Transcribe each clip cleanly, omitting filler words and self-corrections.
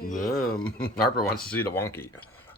Harper wants to see the wonky.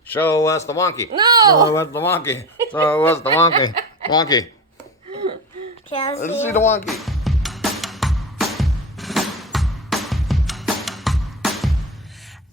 Show us the wonky. No! Show us the wonky. Show us the wonky. Wonky. Can I Let's see it? the wonky.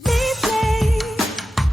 Lately,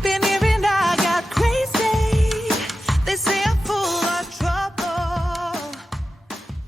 been hearing I got crazy. They say I'm full of trouble.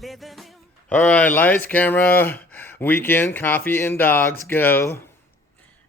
Living in All right, lights, camera, weekend, coffee, and dogs, go.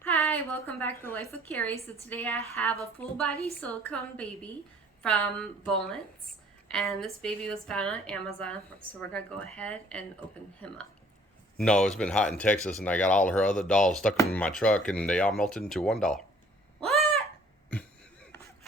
Hi, welcome back to Life with Carrie. So today I have a full body silicone baby from Bolence. And this baby was found on Amazon. So we're going to go ahead and open him up. No, it's been hot in Texas, and I got all her other dolls stuck in my truck, and they all melted into one doll. What?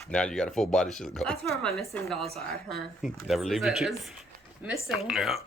Now you got a full body silicone. That's where my missing dolls are, huh? Never leave your It chick. was missing. Yeah.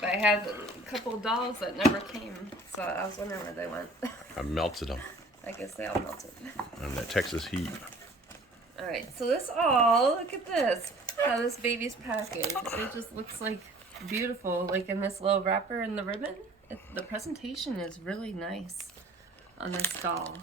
But I had a couple of dolls that never came. So I was wondering where they went. I melted them I guess they all melted. in that Texas heat. Alright, so this all, look at this. How this baby's packaged. It just looks like beautiful, like in this little wrapper and the ribbon. The presentation is really nice on this doll.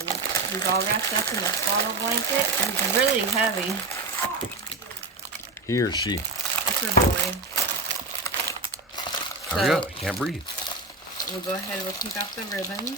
And he's all wrapped up in a swaddle blanket and it's really heavy. He or she. It's a boy. Hurry up, you can't breathe. We'll go ahead and we'll take off the ribbon.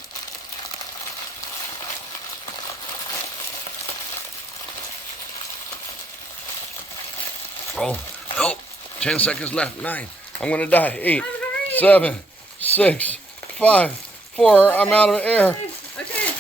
Oh, no. 10 seconds left. 9. I'm going to die. 8, Hurry. 7, 6, 5, 4. I'm out of air. Okay.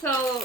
So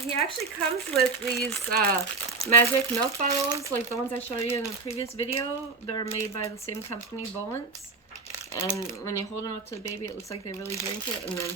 he actually comes with these magic milk bottles, like the ones I showed you in the previous video. They're made by the same company, Bolence. And when you hold them up to the baby, it looks like they really drink it, and then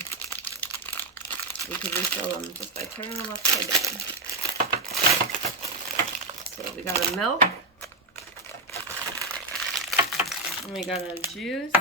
you can refill them just by turning them upside down. So we got a milk, and we got a juice,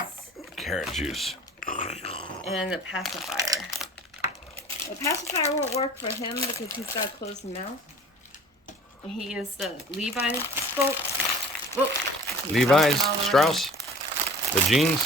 Carrot juice. and a pacifier. The pacifier won't work for him because he's got a closed mouth. He is the Levi's sculpt. Oh, Levi's, Strauss, the jeans.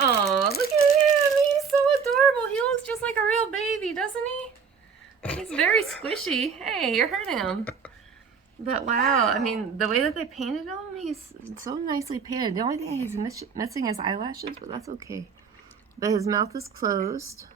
Oh, look at him. He's so adorable. He looks just like a real baby, doesn't he? He's very squishy. Hey, you're hurting him. But wow, I mean, the way that they painted him, he's so nicely painted. The only thing he's missing is eyelashes, but that's okay. But his mouth is closed.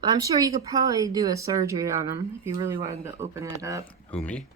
But I'm sure you could probably do a surgery on him if you really wanted to open it up. Who, me?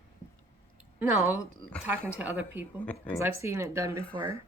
No, talking to other people, because I've seen it done before.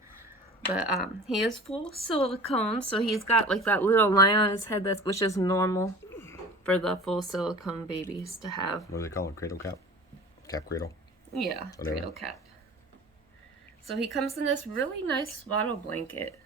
But he is full silicone, so he's got like that little line on his head, which is normal for the full silicone babies to have. What do they call it? Cradle cap? Cap cradle? Yeah, Whatever. cradle cap. So he comes in this really nice swaddle blanket.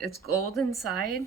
It's gold inside.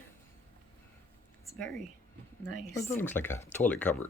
It's very nice. It looks like a toilet cover.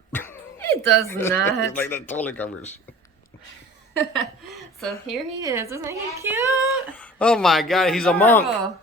It does not. It's like the toilet covers. So here he is. Isn't he cute? Oh my God, he's a monk. Adorable.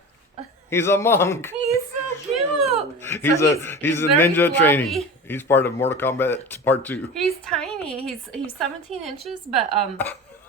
He's a monk. He's so cute. He's So he's a very ninja fluffy. training. He's part of Mortal Kombat Part 2. He's tiny. He's 17 inches, but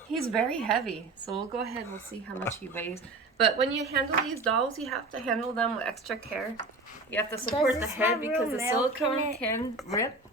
he's very heavy. So we'll go ahead and we'll see how much he weighs. But when you handle these dolls, you have to handle them with extra care. You have to support the this head have because real the milk in silicone it? can rip.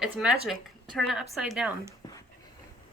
It's magic. Turn it upside down.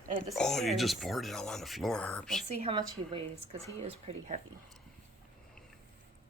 And it Oh, you disappears. just poured it all on the floor, We'll Herbs. see how much he weighs because he is pretty heavy.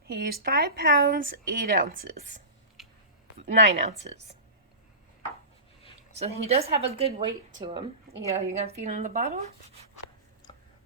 He's 5 pounds, 8 ounces. 9 ounces. So he does have a good weight to him. Yeah, you're going to feed him the bottle?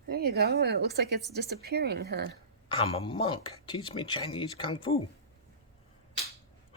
There you go. And it looks like it's disappearing, huh? I'm a monk. Teach me Chinese Kung Fu.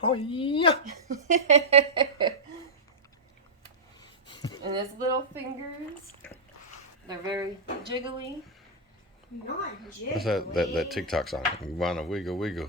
Oh, yeah. And his little fingers, they're very jiggly. Not What's that TikTok song? We wanna wiggle, wiggle,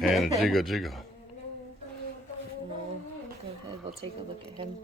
and jiggle, jiggle. No, go ahead. We'll take a look at him.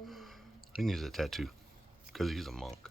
He needs a tattoo because he's a monk.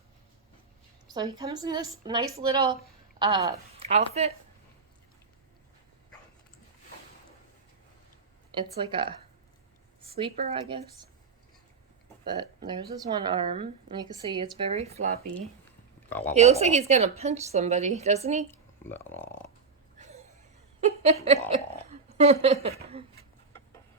So he comes in this nice little outfit. It's like a sleeper, I guess. But there's his one arm, and you can see it's very floppy. He looks like he's gonna punch somebody, doesn't he? No.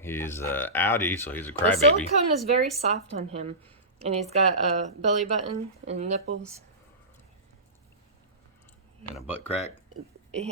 He's outie, so he's a The crybaby. silicone is very soft on him. And he's got a belly button and nipples. And a butt crack.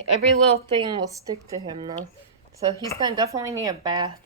Every little thing will stick to him, though. So he's going to definitely need a bath.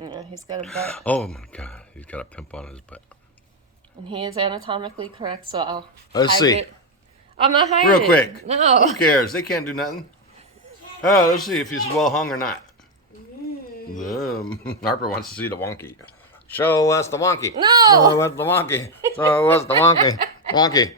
Yeah, he's got a butt. Oh my god, he's got a pimp on his butt. And he is anatomically correct, so I'll Let's hide see. it. I'm going to hide Real it. quick. No. Who cares? They can't do nothing. Oh, let's see if he's well hung or not. Harper wants to see the wonky. Show us the wonky. No. Show us the wonky. Show us the wonky. Wonky.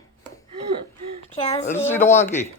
Can I Let's see see him? the wonky.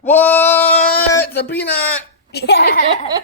What? The peanut.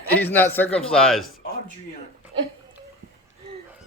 He's not circumcised. Adrian.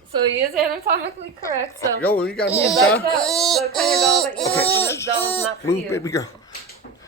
So he is anatomically correct, so... Yo, you got to move, If that's son. the kind of doll that you want, then this doll is not for Move, you. baby girl.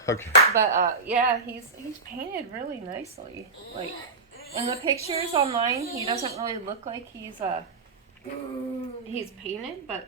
Okay. But yeah, he's painted really nicely. Like in the pictures online, he doesn't really look like he's painted, but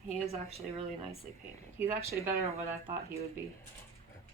he is actually really nicely painted. He's actually better than what I thought he would be.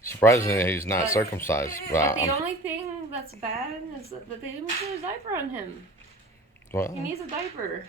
Surprisingly, he's not circumcised. But Wow. the only thing that's bad is that they didn't put a diaper on him. He Well, needs a diaper.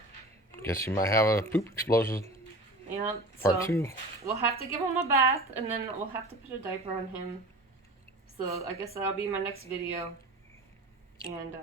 guess you might have a poop explosion. Yeah. Part So 2. we'll have to give him a bath, and then we'll have to put a diaper on him. So I guess that'll be my next video. And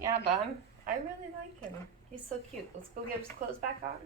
yeah, but I really like him. He's so cute. Let's go get his clothes back on.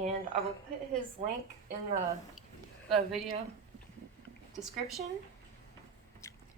And I will put his link in the video description.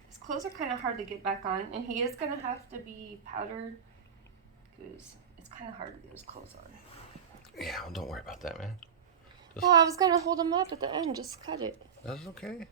His clothes are kind of hard to get back on, and he is going to have to be powdered because it's kind of hard to get his clothes on. Yeah, well, don't worry about that, man. Well, I was going to hold him up at the end. Just cut it. That's okay.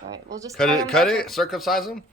All right, we'll just Cut tie it, him cut back it, up. circumcise him.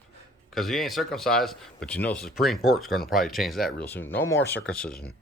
Because he ain't circumcised, but you know the Supreme Court's going to probably change that real soon. No more circumcision.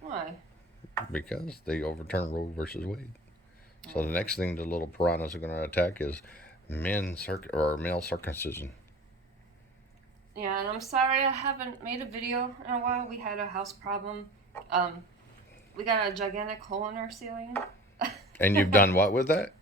Why? Because they overturned Roe versus Wade. So the next thing the little piranhas are going to attack is male circumcision. Yeah, and I'm sorry I haven't made a video in a while. We had a house problem. We got a gigantic hole in our ceiling. And you've done what with that?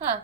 Huh.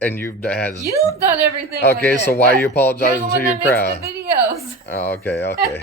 And you've You've done everything. Okay, with so it. why are you You're apologizing the to one your that crowd? makes the videos. Oh, okay.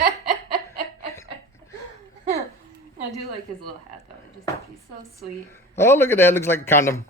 I do like his little hat though. I just think he's so sweet. Oh, look at that. Looks like a condom.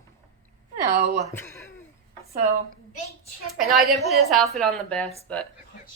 No. So, Big chip. I know I didn't put his outfit on the best, but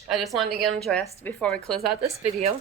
I just wanted to get him dressed before we close out this video.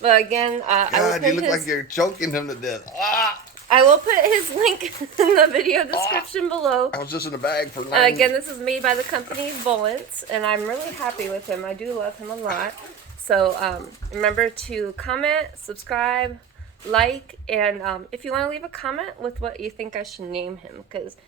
But again, I will God, you put look his... like you're choking him to death. Ah! I will put his link in the video description below. I was just in a bag for 9 Again, this is made by the company Bullets, and I'm really happy with him. I do love him a lot. So remember to comment, subscribe, like, and if you want to leave a comment with what you think I should name him, because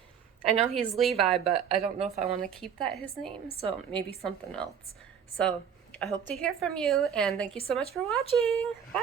I know he's Levi, but I don't know if I want to keep that his name, so maybe something else. So I hope to hear from you, and thank you so much for watching. Bye!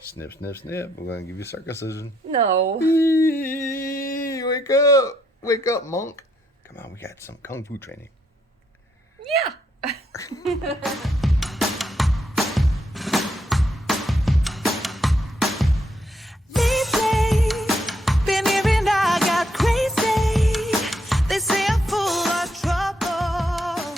Snip, snip, snip. We're going to give you circumcision. No. Wake up. Wake up, monk. Come on, we got some kung fu training. Yeah!